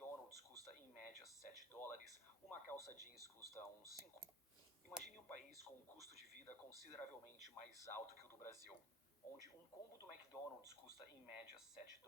McDonald's custa em média $7, uma calça jeans custa uns 5. Imagine um país com um custo de vida consideravelmente mais alto que o do Brasil, onde um combo do McDonald's custa em média $7,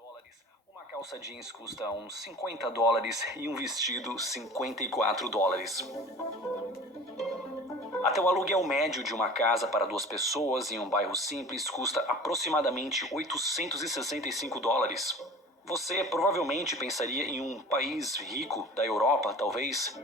uma calça jeans custa uns $50 e um vestido $54. Até o aluguel médio de uma casa para 2 pessoas em um bairro simples custa aproximadamente $865. Você provavelmente pensaria em um país rico da Europa, talvez?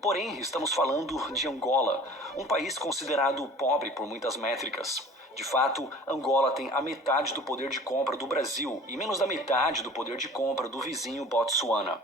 Porém, estamos falando de Angola, um país considerado pobre por muitas métricas. De fato, Angola tem a metade do poder de compra do Brasil e menos da metade do poder de compra do vizinho Botsuana.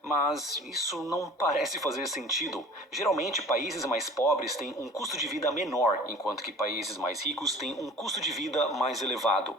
Mas isso não parece fazer sentido. Geralmente, países mais pobres têm um custo de vida menor, enquanto que países mais ricos têm um custo de vida mais elevado.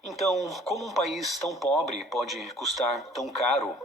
Então, como um país tão pobre pode custar tão caro?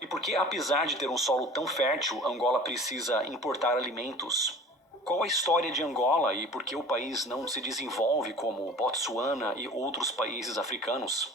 E por que, apesar de ter um solo tão fértil, Angola precisa importar alimentos? Qual a história de Angola e por que o país não se desenvolve como Botsuana e outros países africanos?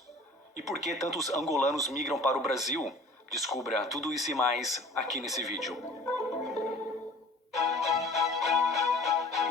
E por que tantos angolanos migram para o Brasil? Descubra tudo isso e mais aqui nesse vídeo.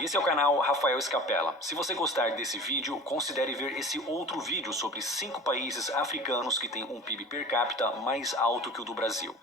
Esse é o canal Rafael Scapella. Se você gostar desse vídeo, considere ver esse outro vídeo sobre 5 países africanos que têm um PIB per capita mais alto que o do Brasil.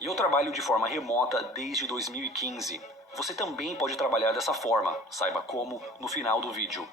E eu trabalho de forma remota desde 2015. Você também pode trabalhar dessa forma, saiba como no final do vídeo.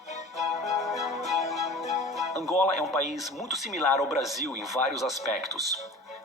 Angola é um país muito similar ao Brasil em vários aspectos.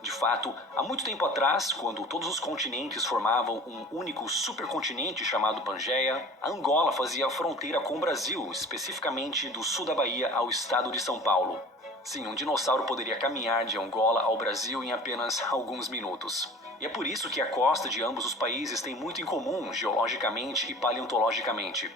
De fato, há muito tempo atrás, quando todos os continentes formavam um único supercontinente chamado Pangeia, a Angola fazia fronteira com o Brasil, especificamente do sul da Bahia ao estado de São Paulo. Sim, um dinossauro poderia caminhar de Angola ao Brasil em apenas alguns minutos. E é por isso que a costa de ambos os países tem muito em comum geologicamente e paleontologicamente.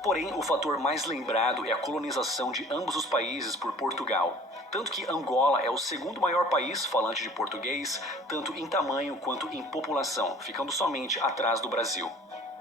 Porém, o fator mais lembrado é a colonização de ambos os países por Portugal. Tanto que Angola é o segundo maior país falante de português, tanto em tamanho quanto em população, ficando somente atrás do Brasil.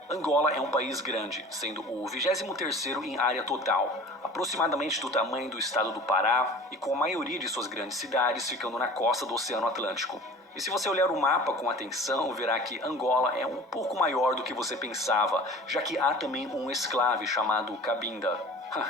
Angola é um país grande, sendo o 23º em área total, aproximadamente do tamanho do estado do Pará e com a maioria de suas grandes cidades ficando na costa do Oceano Atlântico. E se você olhar o mapa com atenção, verá que Angola é um pouco maior do que você pensava, já que há também um exclave chamado Cabinda.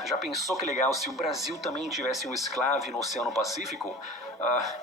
Já pensou que legal se o Brasil também tivesse um exclave no Oceano Pacífico?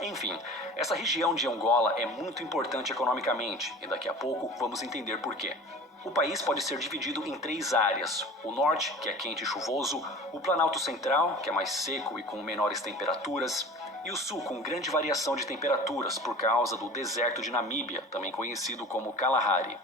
Enfim, essa região de Angola é muito importante economicamente, e daqui a pouco vamos entender por quê. O país pode ser dividido em 3 áreas: o norte, que é quente e chuvoso, o Planalto Central, que é mais seco e com menores temperaturas, e o sul, com grande variação de temperaturas por causa do deserto de Namíbia, também conhecido como Kalahari.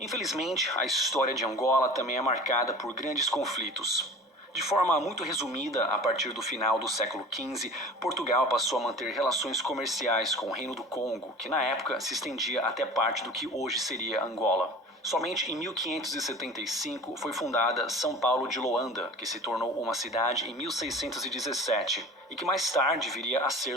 Infelizmente, a história de Angola também é marcada por grandes conflitos. De forma muito resumida, a partir do final do século XV, Portugal passou a manter relações comerciais com o Reino do Congo, que na época se estendia até parte do que hoje seria Angola. Somente em 1575 foi fundada São Paulo de Loanda, que se tornou uma cidade em 1617, e que mais tarde viria a ser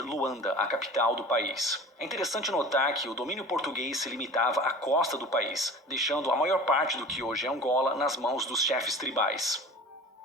Luanda, a capital do país. É interessante notar que o domínio português se limitava à costa do país, deixando a maior parte do que hoje é Angola nas mãos dos chefes tribais.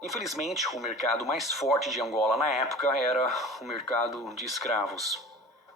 Infelizmente, o mercado mais forte de Angola na época era o mercado de escravos.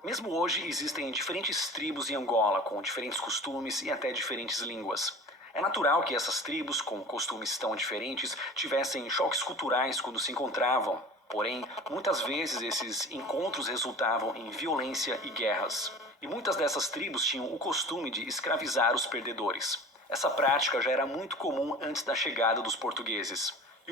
Mesmo hoje, existem diferentes tribos em Angola, com diferentes costumes e até diferentes línguas. É natural que essas tribos, com costumes tão diferentes, tivessem choques culturais quando se encontravam. Porém, muitas vezes esses encontros resultavam em violência e guerras. E muitas dessas tribos tinham o costume de escravizar os perdedores. Essa prática já era muito comum antes da chegada dos portugueses. E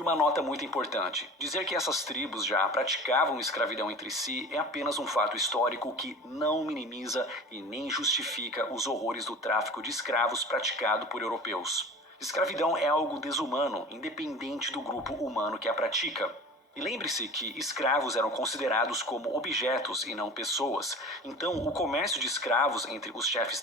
uma nota muito importante: dizer que essas tribos já praticavam escravidão entre si é apenas um fato histórico que não minimiza e nem justifica os horrores do tráfico de escravos praticado por europeus. Escravidão é algo desumano, independente do grupo humano que a pratica. E lembre-se que escravos eram considerados como objetos e não pessoas, então o comércio de escravos entre os chefes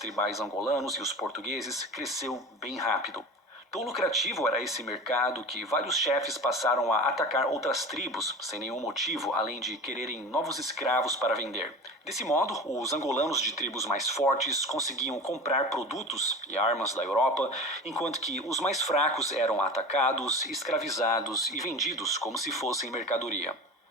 tribais angolanos e os portugueses cresceu bem rápido. Tão lucrativo era esse mercado que vários chefes passaram a atacar outras tribos, sem nenhum motivo, além de quererem novos escravos para vender. Desse modo, os angolanos de tribos mais fortes conseguiam comprar produtos e armas da Europa, enquanto que os mais fracos eram atacados, escravizados e vendidos como se fossem mercadoria.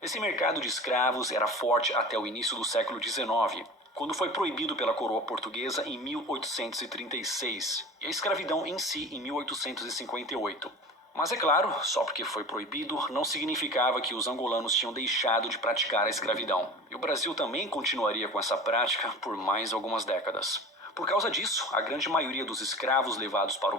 Esse mercado de escravos era forte até o início do século XIX, quando foi proibido pela coroa portuguesa em 1836 e a escravidão em si em 1858. Mas é claro, só porque foi proibido não significava que os angolanos tinham deixado de praticar a escravidão. E o Brasil também continuaria com essa prática por mais algumas décadas. Por causa disso, a grande maioria dos escravos levados para o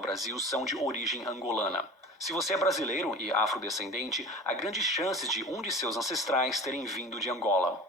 Brasil são de origem angolana. Se você é brasileiro e afrodescendente, há grandes chances de um de seus ancestrais terem vindo de Angola.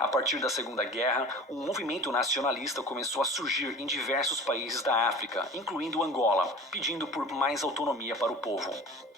A partir da Segunda Guerra, um movimento nacionalista começou a surgir em diversos países da África, incluindo Angola, pedindo por mais autonomia para o povo.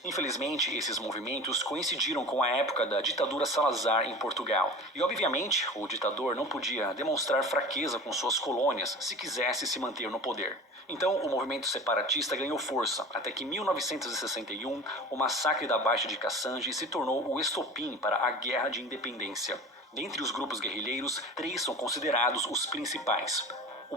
Infelizmente, esses movimentos coincidiram com a época da ditadura Salazar em Portugal. E, obviamente, o ditador não podia demonstrar fraqueza com suas colônias se quisesse se manter no poder. Então, o movimento separatista ganhou força, até que em 1961, o massacre da Baixa de Cassange se tornou o estopim para a Guerra de Independência. Dentre os grupos guerrilheiros, 3 são considerados os principais: o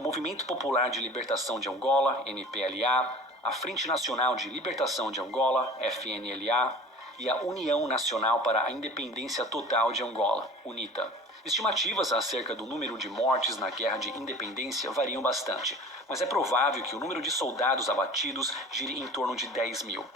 Movimento Popular de Libertação de Angola, MPLA, a Frente Nacional de Libertação de Angola, FNLA, e a União Nacional para a Independência Total de Angola, UNITA. Estimativas acerca do número de mortes na Guerra de Independência variam bastante, mas é provável que o número de soldados abatidos gire em torno de 10 mil.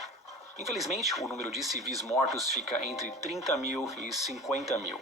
Infelizmente, o número de civis mortos fica entre 30 mil e 50 mil.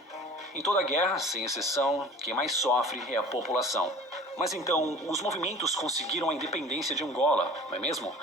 Em toda guerra, sem exceção, quem mais sofre é a população. Mas então, os movimentos conseguiram a independência de Angola, não é mesmo?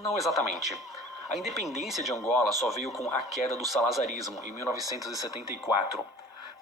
Não exatamente. A independência de Angola só veio com a queda do salazarismo, em 1974.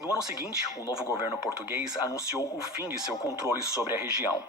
No ano seguinte, o novo governo português anunciou o fim de seu controle sobre a região.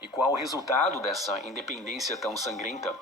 E qual o resultado dessa independência tão sangrenta?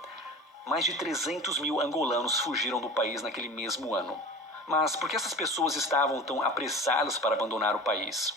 Mais de 300 mil angolanos fugiram do país naquele mesmo ano. Mas por que essas pessoas estavam tão apressadas para abandonar o país?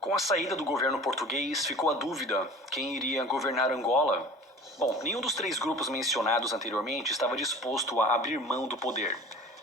Com a saída do governo português, ficou a dúvida: quem iria governar Angola? Bom, nenhum dos 3 grupos mencionados anteriormente estava disposto a abrir mão do poder.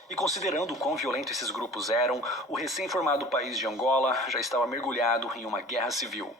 E considerando o quão violentos esses grupos eram, o recém-formado país de Angola já estava mergulhado em uma guerra civil.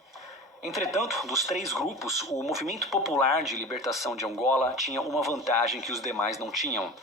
Entretanto, dos 3 grupos, o Movimento Popular de Libertação de Angola tinha uma vantagem que os demais não tinham: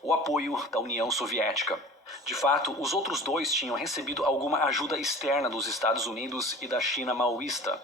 o apoio da União Soviética. De fato, os outros 2 tinham recebido alguma ajuda externa dos Estados Unidos e da China maoísta.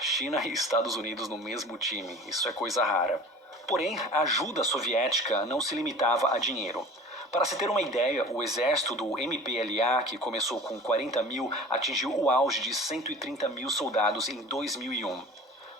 China e Estados Unidos no mesmo time, isso é coisa rara. Porém, a ajuda soviética não se limitava a dinheiro. Para se ter uma ideia, o exército do MPLA, que começou com 40 mil, atingiu o auge de 130 mil soldados em 2001.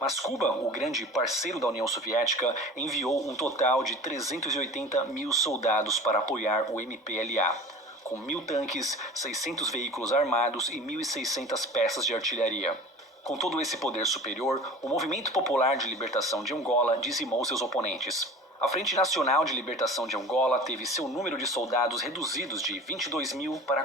Mas Cuba, o grande parceiro da União Soviética, enviou um total de 380 mil soldados para apoiar o MPLA, com 1.000 tanques, 600 veículos armados e 1.600 peças de artilharia. Com todo esse poder superior, o Movimento Popular de Libertação de Angola dizimou seus oponentes. A Frente Nacional de Libertação de Angola teve seu número de soldados reduzidos de 22 mil para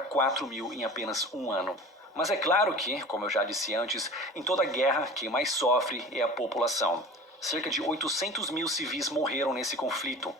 4 mil em apenas um ano. Mas é claro que, como eu já disse antes, em toda guerra, quem mais sofre é a população. Cerca de 800 mil civis morreram nesse conflito.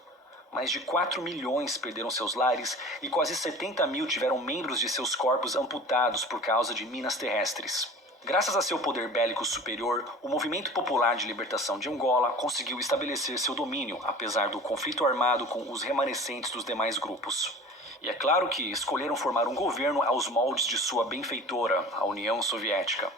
Mais de 4 milhões perderam seus lares e quase 70 mil tiveram membros de seus corpos amputados por causa de minas terrestres. Graças a seu poder bélico superior, o Movimento Popular de Libertação de Angola conseguiu estabelecer seu domínio, apesar do conflito armado com os remanescentes dos demais grupos. E é claro que escolheram formar um governo aos moldes de sua benfeitora, a União Soviética.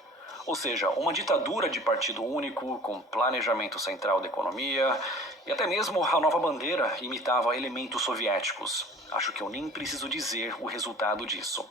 Ou seja, uma ditadura de partido único, com planejamento central da economia, e até mesmo a nova bandeira imitava elementos soviéticos. Acho que eu nem preciso dizer o resultado disso.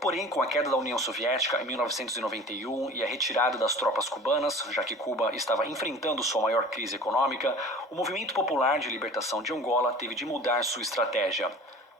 Porém, com a queda da União Soviética em 1991 e a retirada das tropas cubanas, já que Cuba estava enfrentando sua maior crise econômica, o Movimento Popular de Libertação de Angola teve de mudar sua estratégia.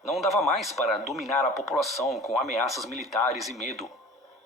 Não dava mais para dominar a população com ameaças militares e medo.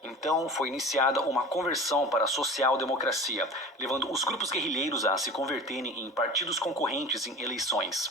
Então foi iniciada uma conversão para a social-democracia, levando os grupos guerrilheiros a se converterem em partidos concorrentes em eleições.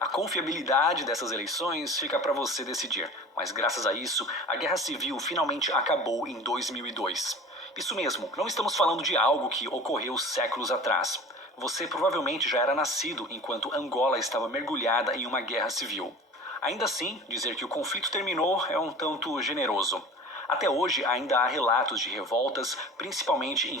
A confiabilidade dessas eleições fica para você decidir, mas graças a isso, a Guerra Civil finalmente acabou em 2002. Isso mesmo, não estamos falando de algo que ocorreu séculos atrás. Você provavelmente já era nascido enquanto Angola estava mergulhada em uma guerra civil. Ainda assim, dizer que o conflito terminou é um tanto generoso. Até hoje ainda há relatos de revoltas, principalmente em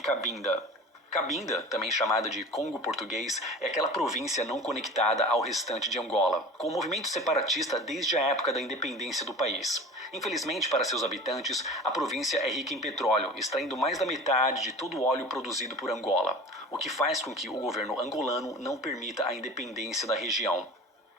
Cabinda. Cabinda, também chamada de Congo Português, é aquela província não conectada ao restante de Angola, com o movimento separatista desde a época da independência do país. Infelizmente para seus habitantes, a província é rica em petróleo, extraindo mais da metade de todo o óleo produzido por Angola, o que faz com que o governo angolano não permita a independência da região.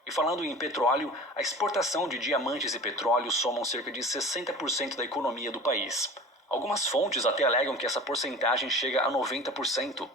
E falando em petróleo, a exportação de diamantes e petróleo somam cerca de 60% da economia do país. Algumas fontes até alegam que essa porcentagem chega a 90%.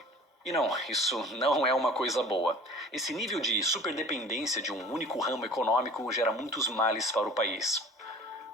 E não, isso não é uma coisa boa. Esse nível de superdependência de um único ramo econômico gera muitos males para o país.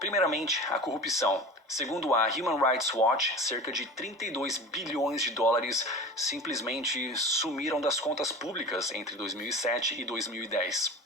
Primeiramente, a corrupção. Segundo a Human Rights Watch, cerca de 32 bilhões de dólares simplesmente sumiram das contas públicas entre 2007 e 2010.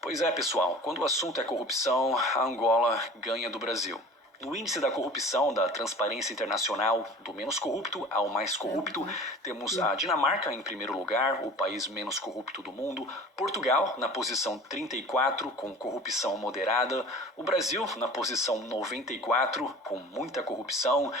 Pois é, pessoal, quando o assunto é corrupção, a Angola ganha do Brasil. No índice da corrupção da Transparência Internacional, do menos corrupto ao mais corrupto, temos a Dinamarca em primeiro lugar, o país menos corrupto do mundo, Portugal na posição 34, com corrupção moderada, o Brasil na posição 94, com muita corrupção,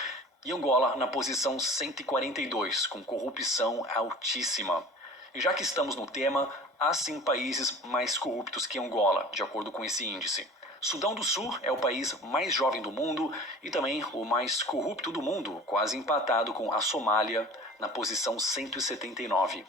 e Angola na posição 142, com corrupção altíssima. E já que estamos no tema, há sim países mais corruptos que Angola, de acordo com esse índice. Sudão do Sul é o país mais jovem do mundo e também o mais corrupto do mundo, quase empatado com a Somália, na posição 179.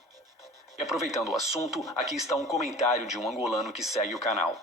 E aproveitando o assunto, aqui está um comentário de um angolano que segue o canal.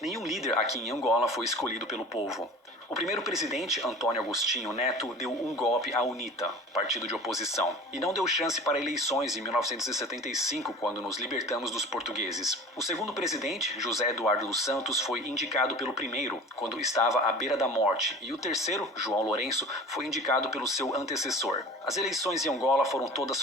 Nenhum líder aqui em Angola foi escolhido pelo povo. O primeiro presidente, Antônio Agostinho Neto, deu um golpe à UNITA, partido de oposição, e não deu chance para eleições em 1975, quando nos libertamos dos portugueses. O segundo presidente, José Eduardo dos Santos, foi indicado pelo primeiro, quando estava à beira da morte, e o terceiro, João Lourenço, foi indicado pelo seu antecessor. As eleições em Angola foram todas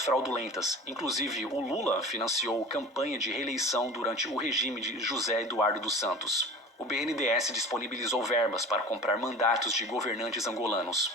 fraudulentas, inclusive o Lula financiou campanha de reeleição durante o regime de José Eduardo dos Santos. O BNDES disponibilizou verbas para comprar mandatos de governantes angolanos.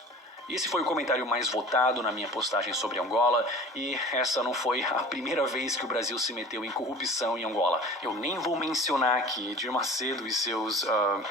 Esse foi o comentário mais votado na minha postagem sobre Angola, e essa não foi a primeira vez que o Brasil se meteu em corrupção em Angola. Eu nem vou mencionar que Edir Macedo e seus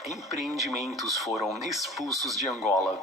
empreendimentos foram expulsos de Angola.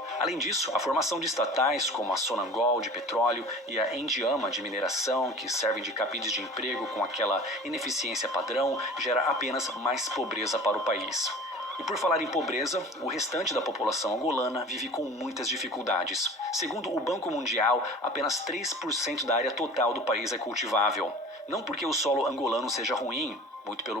Além disso, a formação de estatais como a Sonangol de petróleo e a Endiama de mineração, que servem de cabides de emprego com aquela ineficiência padrão, gera apenas mais pobreza para o país. E por falar em pobreza, o restante da população angolana vive com muitas dificuldades. Segundo o Banco Mundial, apenas 3% da área total do país é cultivável. Não porque o solo angolano seja ruim, muito pelo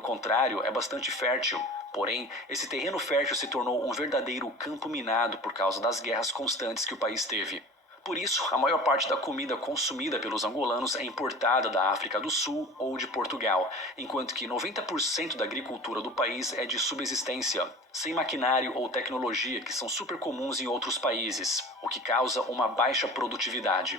contrário, é bastante fértil. Porém, esse terreno fértil se tornou um verdadeiro campo minado por causa das guerras constantes que o país teve. Por isso, a maior parte da comida consumida pelos angolanos é importada da África do Sul ou de Portugal, enquanto que 90% da agricultura do país é de subsistência, sem maquinário ou tecnologia que são super comuns em outros países, o que causa uma baixa produtividade.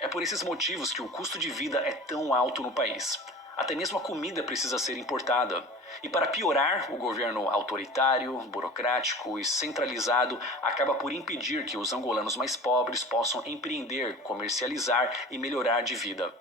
É por esses motivos que o custo de vida é tão alto no país. Até mesmo a comida precisa ser importada. E para piorar, o governo autoritário, burocrático e centralizado acaba por impedir que os angolanos mais pobres possam empreender, comercializar e melhorar de vida.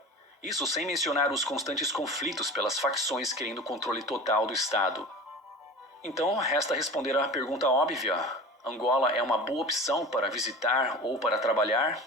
Isso sem mencionar os constantes conflitos pelas facções querendo o controle total do Estado. Então, resta responder à pergunta óbvia: Angola é uma boa opção para visitar ou para trabalhar?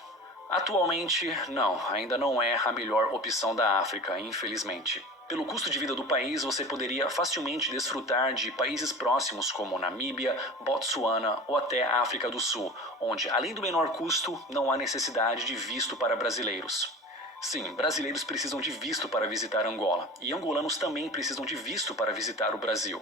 Atualmente, não, ainda não é a melhor opção da África, infelizmente. Pelo custo de vida do país, você poderia facilmente desfrutar de países próximos como Namíbia, Botsuana ou até a África do Sul, onde, além do menor custo, não há necessidade de visto para brasileiros. Sim, brasileiros precisam de visto para visitar Angola, e angolanos também precisam de visto para visitar o Brasil.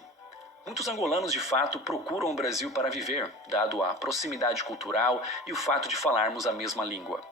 Muitos angolanos, de fato, procuram o Brasil para viver, dado a proximidade cultural e o fato de falarmos a mesma língua.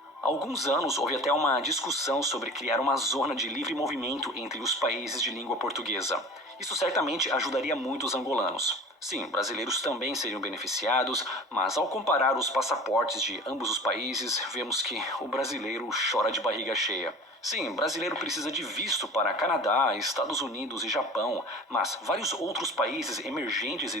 Há alguns anos houve até uma discussão sobre criar uma zona de livre movimento entre os países de língua portuguesa. Isso certamente ajudaria muito os angolanos. Sim, brasileiros também seriam beneficiados, mas ao comparar os passaportes de ambos os países, vemos que o brasileiro chora de barriga cheia. Sim, brasileiro precisa de visto para Canadá, Estados Unidos e Japão, mas vários outros países emergentes e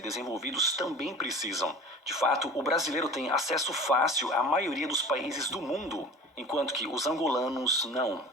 desenvolvidos também precisam. De fato, o brasileiro tem acesso fácil à maioria dos países do mundo, enquanto que os angolanos não.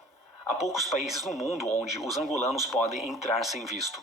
Há poucos países no mundo onde os angolanos podem entrar sem visto.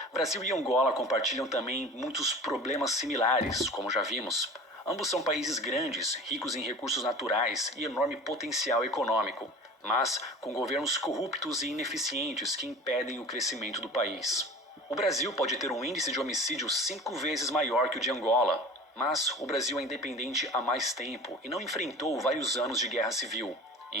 Brasil e Angola compartilham também muitos problemas similares, como já vimos. Ambos são países grandes, ricos em recursos naturais e enorme potencial econômico. mas com governos corruptos e ineficientes que impedem o crescimento do país. O Brasil pode ter um índice de homicídio 5 vezes maior que o de Angola, mas o Brasil é independente há mais tempo e não enfrentou vários anos de guerra civil. Em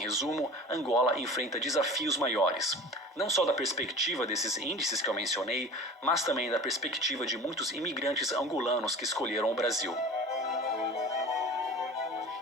resumo, Angola enfrenta desafios maiores, não só da perspectiva desses índices que eu mencionei, mas também da perspectiva de muitos imigrantes angolanos que escolheram o Brasil.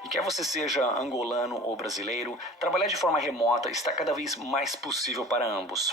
E quer você seja angolano ou brasileiro, trabalhar de forma remota está cada vez mais possível para ambos.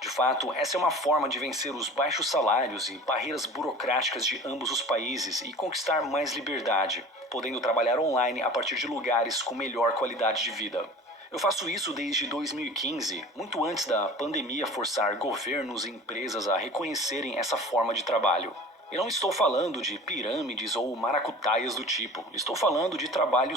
De fato, essa é uma forma de vencer os baixos salários e barreiras burocráticas de ambos os países e conquistar mais liberdade, podendo trabalhar online a partir de lugares com melhor qualidade de vida. Eu faço isso desde 2015, muito antes da pandemia forçar governos e empresas a reconhecerem essa forma de trabalho. E não estou falando de pirâmides ou maracutaias do tipo, estou falando de trabalho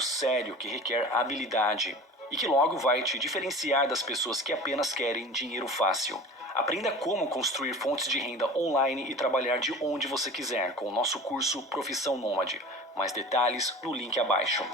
sério que requer habilidade e que logo vai te diferenciar das pessoas que apenas querem dinheiro fácil. Aprenda como construir fontes de renda online e trabalhar de onde você quiser com o nosso curso Profissão Nômade. Mais detalhes no link abaixo.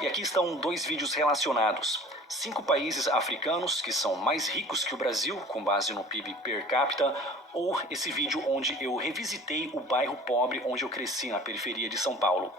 E aqui estão 2 vídeos relacionados. 5 países africanos que são mais ricos que o Brasil, com base no PIB per capita, ou esse vídeo onde eu revisitei o bairro pobre onde eu cresci na periferia de São Paulo.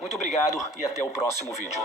Muito obrigado e até o próximo vídeo.